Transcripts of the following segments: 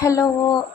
Hello,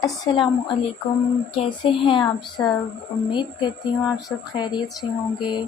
अस्सलाम वालेकुम। कैसे हैं आप सब? उम्मीद करती हूँ आप सब खैरियत से होंगे।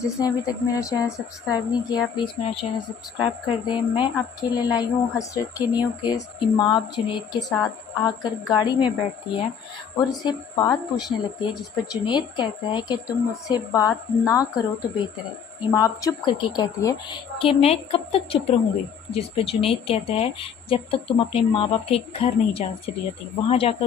जिसने अभी तक मेरा चैनल सब्सक्राइब नहीं किया प्लीज़ मेरा चैनल सब्सक्राइब कर दें। मैं आपके लिए लाई हूँ हसरत के न्यू केस। इमाम जुनैद के साथ आकर गाड़ी में बैठती है और उसे बात पूछने लगती है, जिस पर जुनैद कहता है कि तुम मुझसे बात ना करो तो बेहतर है। इमाम चुप करके कहती है कि मैं कब तक चुप रहूँगी, जिस पर जुनैद कहता है जब तक तुम अपने माँ बाप के घर नहीं जा चली जाती, वहाँ जाकर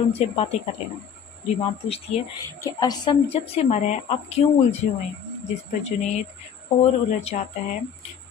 उनसे बातें कर लेना। रीमाम पूछती है कि असम जब से मरा है आप क्यों उलझे हुए हैं, जिस पर जुनैद और उलझ जाता है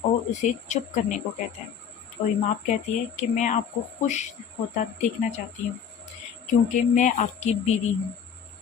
और उसे चुप करने को कहता है। और इमाम कहती है कि मैं आपको खुश होता देखना चाहती हूँ क्योंकि मैं आपकी बीवी हूँ।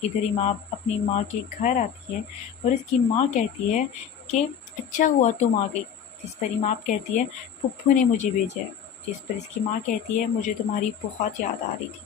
इधर इमाम अपनी माँ के घर आती है और इसकी माँ कहती है कि अच्छा हुआ तुम आ गई, जिस पर इमाम कहती है पुप्पू ने मुझे भेजा है, जिस पर इसकी माँ कहती है मुझे तुम्हारी बहुत याद आ रही थी।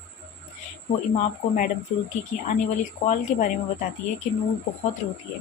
वो इमाम को मैडम फरूकी की आने वाली कॉल के बारे में बताती है कि नूर बहुत रोती है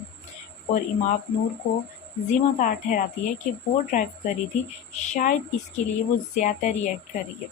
और इमाम नूर को ज़िम्मेदार ठहराती है कि वो ड्राइव कर रही थी, शायद इसके लिए वो ज़्यादा रिएक्ट कर रही है।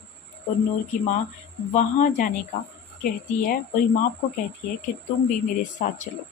और नूर की माँ वहाँ जाने का कहती है और इमाम को कहती है कि तुम भी मेरे साथ चलो,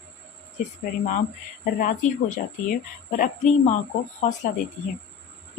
जिस पर इमाम राज़ी हो जाती है और अपनी माँ को हौसला देती है।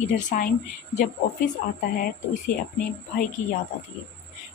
इधर साइम जब ऑफिस आता है तो इसे अपने भाई की याद आती है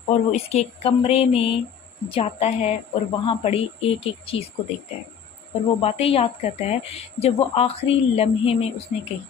और वो इसके कमरे में जाता है और वहाँ पड़ी एक एक चीज़ को देखता है और वो बातें याद करता है जब वो आखिरी लम्हे में उसने कही।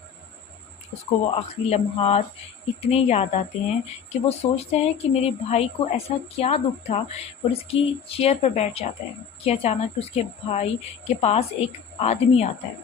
उसको वो आखिरी लम्हात इतने याद आते हैं कि वो सोचता है कि मेरे भाई को ऐसा क्या दुख था और उसकी चेयर पर बैठ जाता है कि अचानक उसके भाई के पास एक आदमी आता है।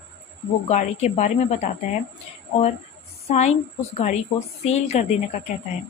वो गाड़ी के बारे में बताता है और साइम उस गाड़ी को सेल कर देने का कहता है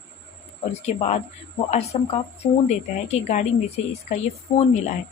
और उसके बाद वो अरसम का फ़ोन देता है कि गाड़ी में से इसका ये फ़ोन मिला है।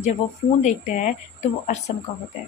जब वो फ़ोन देखता है तो वो अरसम का होता है।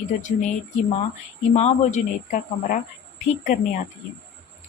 इधर जुनैद की माँ इमाम और जुनैद का कमरा ठीक करने आती है।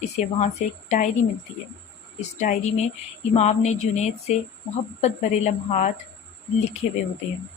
इसे वहाँ से एक डायरी मिलती है। इस डायरी में इमाम ने जुनैद से मोहब्बत भरे लम्हात लिखे हुए होते हैं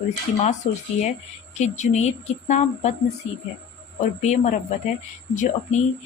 और इसकी माँ सोचती है कि जुनैद कितना बदनसीब है और बेमरवत है जो अपनी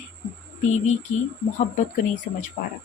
बीवी की मोहब्बत को नहीं समझ पा रहा।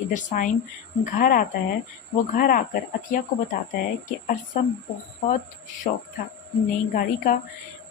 इधर साइम घर आता है। वो घर आकर अतिया को बताता है कि अरसम बहुत शौक था नई गाड़ी का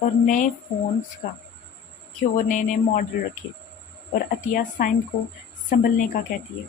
और नए फ़ोन्स का, कि वो नए नए मॉडल रखे। और अतिया साइम को संभलने का कहती है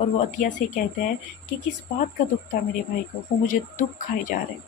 और वो अतिया से कहता है कि किस बात का दुख था मेरे भाई को, वो मुझे दुख खाए जा रहे हैं।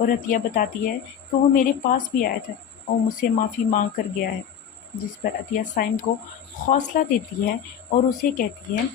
और अतिया बताती है कि वो मेरे पास भी आया था और मुझसे माफ़ी मांग कर गया है, जिस पर अतिया साइम को हौसला देती है और उसे कहती है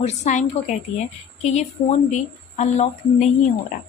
और साइम को कहती है कि ये फ़ोन भी अनलॉक नहीं हो रहा।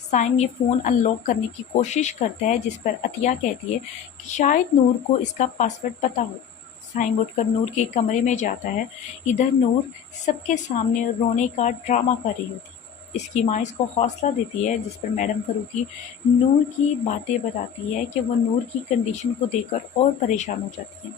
साइम ये फ़ोन अनलॉक करने की कोशिश करता है, जिस पर अतिया कहती है कि शायद नूर को इसका पासवर्ड पता हो। साइम उठकर नूर के कमरे में जाता है। इधर नूर सबके सामने रोने का ड्रामा कर रही होती। इसकी माँ इसको हौसला देती है, जिस पर मैडम फ़रूकी नूर की बातें बताती है कि वो नूर की कंडीशन को देखकर और परेशान हो जाती है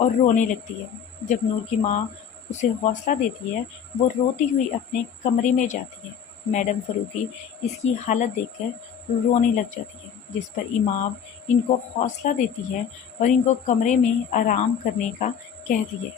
और रोने लगती है। जब नूर की माँ उसे हौसला देती है वो रोती हुई अपने कमरे में जाती है। मैडम फ़रूकी इसकी हालत देखकर रोने लग जाती है, जिस पर इमाम इनको हौसला देती है और इनको कमरे में आराम करने का कहती है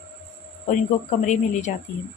और इनको कमरे में ले जाती है।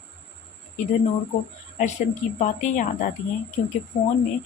इधर नूर को अरसम की बातें याद आती हैं क्योंकि फ़ोन में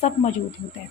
सब मौजूद होता है।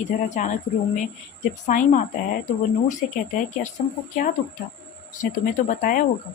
इधर अचानक रूम में जब साइम आता है तो वो नूर से कहता है कि अरसम को क्या दुख था, उसने तुम्हें तो बताया होगा।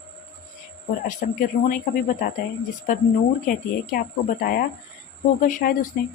और अरसम के रोने का भी बताता है, जिस पर नूर कहती है कि आपको बताया होगा शायद उसने।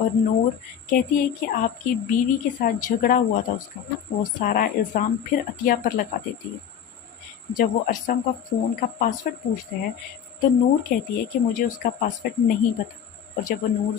और नूर कहती है कि आपकी बीवी के साथ झगड़ा हुआ था उसका। वो सारा इल्ज़ाम फिर अतिया पर लगा देती है। जब वो अरसम का फ़ोन का पासवर्ड पूछता है तो नूर कहती है कि मुझे उसका पासवर्ड नहीं पता। और जब वो नूर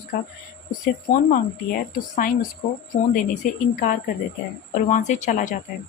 उससे फ़ोन मांगती है तो साइम उसको फ़ोन देने से इनकार कर देता है और वहाँ से चला जाता है।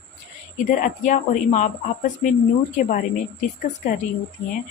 इधर अतिया और इमाम आपस में नूर के बारे में डिस्कस कर रही होती हैं,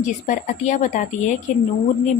जिस पर अतिया बताती है कि नूर ने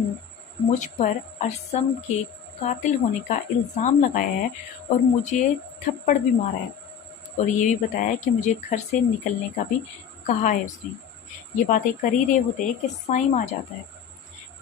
मुझ पर अरसम के कातिल होने का इल्ज़ाम लगाया है और मुझे थप्पड़ भी मारा है और ये भी बताया कि मुझे घर से निकलने का भी कहा है उसने। ये बातें कर ही रहे होते हैं कि साइम आ जाता है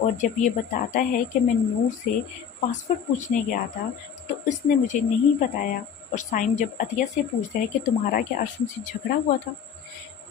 और जब ये बताता है कि मैं नूर से पासवर्ड पूछने गया था तो उसने मुझे नहीं बताया। और साइम जब अतिया से पूछता है कि तुम्हारा क्या अरसम से झगड़ा हुआ था,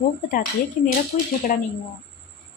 वो बताती है कि मेरा कोई झगड़ा नहीं हुआ।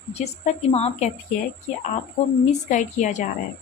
جس پر امام کہتی ہے کہ آپ کو مس گائیڈ کیا جا رہا ہے۔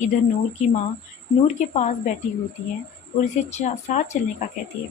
ادھر نور کی ماں نور کے پاس بیٹھی ہوتی ہیں اور اسے ساتھ چلنے کا کہتی ہے،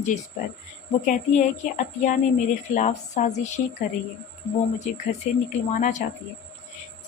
جس پر وہ کہتی ہے کہ عطیہ نے میرے خلاف سازشیں کر رہی ہے، وہ مجھے گھر سے نکلوانا چاہتی ہے،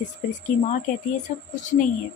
جس پر اس کی ماں کہتی ہے سب کچھ نہیں ہے۔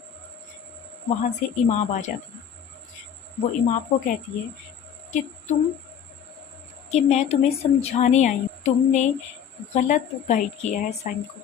وہاں سے امام آ جاتی ہے، وہ امام کو کہتی ہے کہ میں تمہیں سمجھانے آئی ہوں، تم نے غلط گائیڈ کیا ہے سائم کو،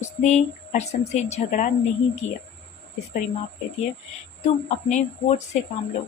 اس نے ارسم سے جھگڑا نہیں کیا، جس پر امام کہتی ہے تم اپنے ہوش سے کام لو،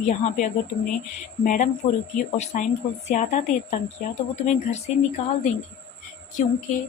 یہاں پہ اگر تم نے میڈم فاروقی اور سائم کو زیادہ دیر تنگ کیا تو وہ تمہیں گھر سے نکال دیں گے، کیونکہ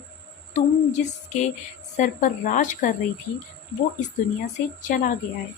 تم جس کے سر پر راج کر رہی تھی وہ اس دنیا سے چلا گیا ہے۔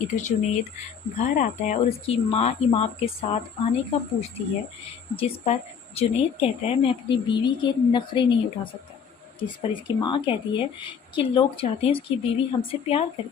ادھر جنید گھر آتا ہے اور اس کی ماں امام کے ساتھ آنے کا پوچھتی ہے، جس پر جنید کہتا ہے میں اپنی بیوی کے نخرے نہیں اٹھا سکتا، جس پر اس کی ماں کہتی ہے کہ لوگ چاہتے ہیں اس کی بیوی ہم سے پیار کرے،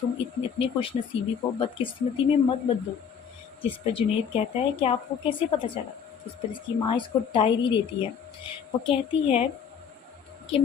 تم اپنی خوش نصیبی کو بدقسمتی میں مت بدلو، جس پر جنید کہتا ہے کہ آپ کو کیسے پتہ چلا، جس پر اس کی ماں اس کو ڈائری دیتی ہے، وہ کہتی ہے کہ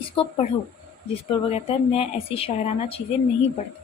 اس کو پڑھو، جس پر وہ کہتا ہے میں ایسی شاعرانہ چیزیں نہیں پڑھتا،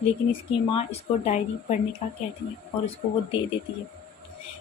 لیکن اس کی ماں اس کو ڈائری پڑھنے کا کہتی ہے اور اس کو وہ دے دیتی ہے۔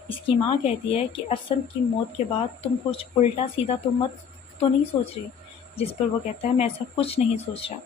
اس کی ماں کہتی ہے کہ ارسم کی موت کے بعد تم کچھ الٹا سیدھا تو نہیں سوچ رہے، جس پر وہ کہتا ہے میں ایسا کچھ نہیں سوچ رہا۔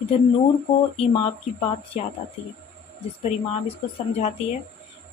ادھر نور کو امام کی بات یاد آتی ہے، جس پر امام اس کو سمجھاتی ہے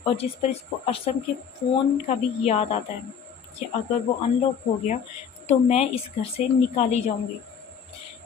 اور جس پر اس کو ارسم کے فون کا بھی یاد آتا ہے کہ اگر وہ ان لاک ہو گیا تو میں اس گھر سے نکالی جاؤں گی۔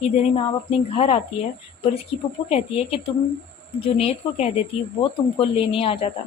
ادھر امام اپنے گھر آتی ہے اور اس کی پھپھو کہتی ہے کہ تم جنید کو کہہ دیتی وہ تم کو لینے آ جاتا،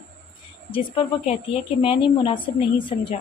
جس پر وہ کہتی ہے کہ میں نے مناسب نہیں سمجھا،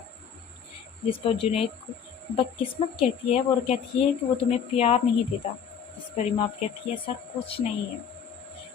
جس پر جنید کو بدقسمت کہتی ہے اور کہتی ہے کہ وہ تمہیں پیار نہیں دیتا، جس پر امام کہتی ہے ایسا کچھ نہیں ہے۔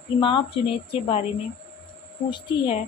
امام جنید کے بارے میں پوچھتی ہے،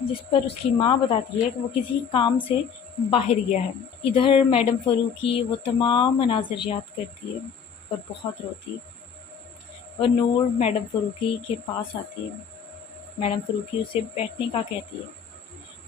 جس پر اس کی ماں بتاتی ہے کہ وہ کسی کام سے باہر گیا ہے۔ ادھر میڈم فاروقی وہ تمام مناظر یاد کرتی ہے اور بہت روتی ہے، اور نور میڈم فاروقی کے پاس آتی ہے، میڈم فاروقی اسے بیٹھنے کا کہتی ہے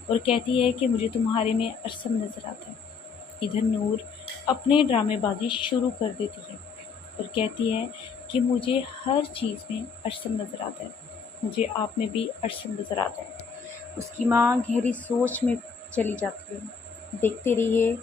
اور کہتی ہے کہ مجھے تمہارے میں ارسم نظر آتا ہے۔ ادھر نور اپنے ڈرامے بازی شروع کر دیتی ہے اور کہتی ہے کہ مجھے ہر چیز میں ارسم نظر آتا ہے، مجھے آپ میں بھی ارسم نظر آتا ہے۔ اس کی ماں گہری سوچ میں چلی جاتی ہے۔ دیکھتے رہیے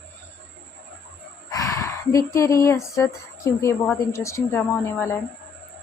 حسرت، کیونکہ یہ بہت انٹرسٹنگ ڈرامہ ہونے والا ہے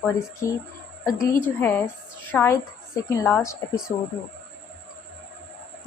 اور اس کی اگلی جو ہے شاید سیکنڈ لاسٹ ایپیسوڈ ہو۔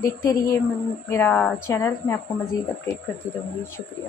دیکھتے رہیے میرا چینل، میں آپ کو مزید اپڈیٹ کرتی رہوں گی۔ شکریہ۔